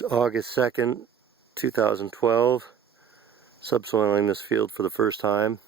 It's August 2nd, 2012. Subsoiling this field for the first time.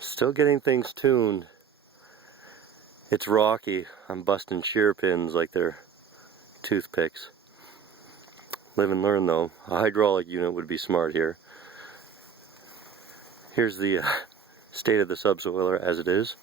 Still getting things tuned. It's rocky. I'm busting shear pins like they're toothpicks. Live and learn though. A hydraulic unit would be smart here. Here's the state of the subsoiler as it is.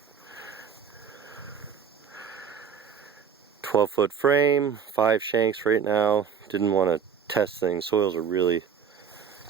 12-foot frame, 5 shanks right now. Didn't want to test things. Soils are really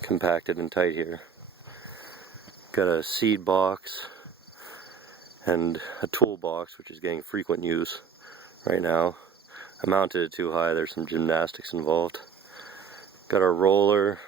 compacted and tight here. Got a seed box and a toolbox, which is getting frequent use right now. I mounted it too high. There's some gymnastics involved. Got our roller.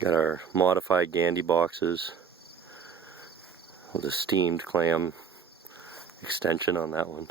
Got our modified Gandy boxes with a steamed clam extension on that one.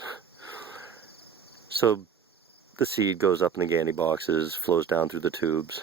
So the seed goes up in the Gandy boxes, flows down through the tubes.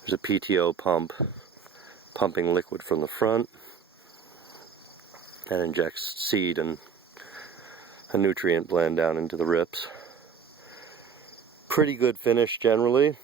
There's a PTO pump pumping liquid from the front and injects seed and a nutrient blend down into the rips. Pretty good finish generally.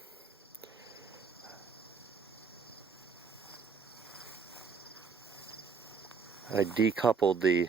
I decoupled the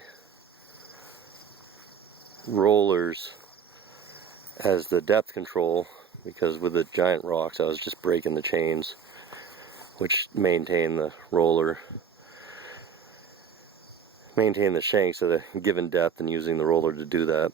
rollers as the depth control because with the giant rocks I was just breaking the chains which maintain the roller, maintain the shanks at a given depth, and using the roller to do that.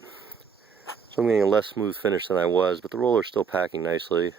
So I'm getting a less smooth finish than I was, but the roller's still packing nicely.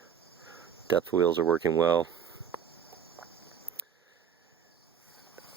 Depth wheels are working well.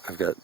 I've got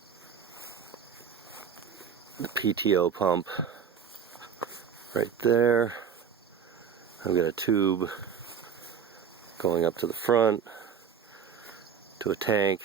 the PTO pump right there. I've got a tube going up to the front to a tank.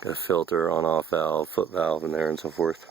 Got a filter, on-off valve, foot valve in there, and so forth.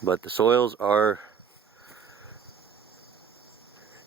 But the soils are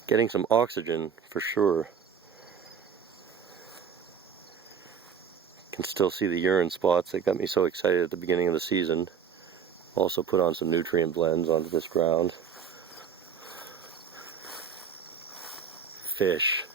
getting some oxygen for sure. Can still see the urine spots that got me so excited at the beginning of the season. Also put on some nutrient blends onto this ground. Fish,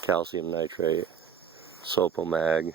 calcium nitrate, Sopomag,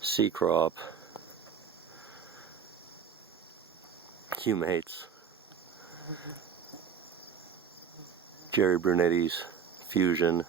sea crop, humates, Jerry Brunetti's fusion,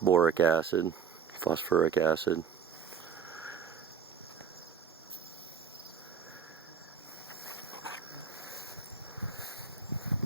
boric acid, phosphoric acid.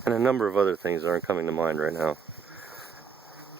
And a number of other things that aren't coming to mind right now.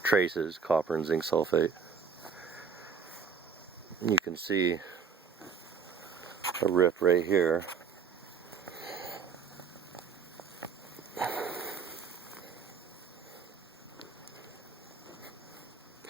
Traces, copper and zinc sulfate. You can see a rip right here.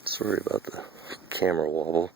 Sorry about the camera wobble.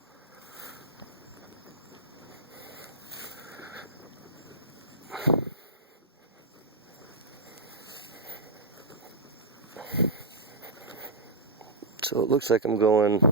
So it looks like I'm going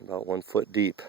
about 1 foot deep.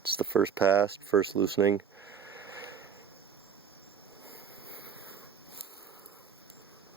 It's the first pass, first loosening.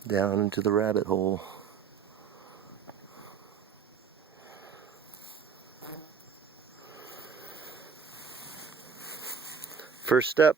Down into the rabbit hole. First step,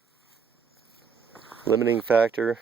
limiting factor.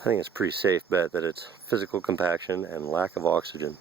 I think it's a pretty safe bet that it's physical compaction and lack of oxygen.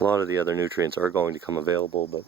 A lot of the other nutrients are going to come available, but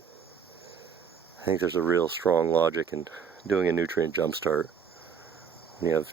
I think there's a real strong logic in doing a nutrient jumpstart when you have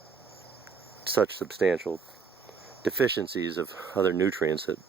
such substantial deficiencies of other nutrients that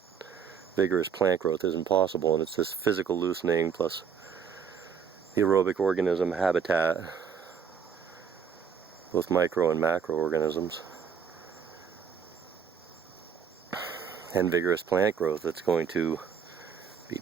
vigorous plant growth isn't possible, and it's this physical loosening plus the aerobic organism habitat, both micro and macroorganisms, and vigorous plant growth that's going to be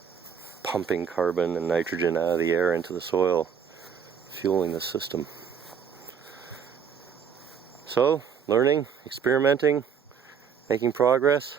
pumping carbon and nitrogen out of the air into the soil, fueling the system. So, learning, experimenting, making progress,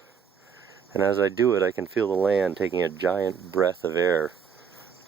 and as I do it I can feel the land taking a giant breath of air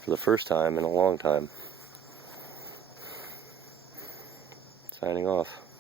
for the first time in a long time. signing off.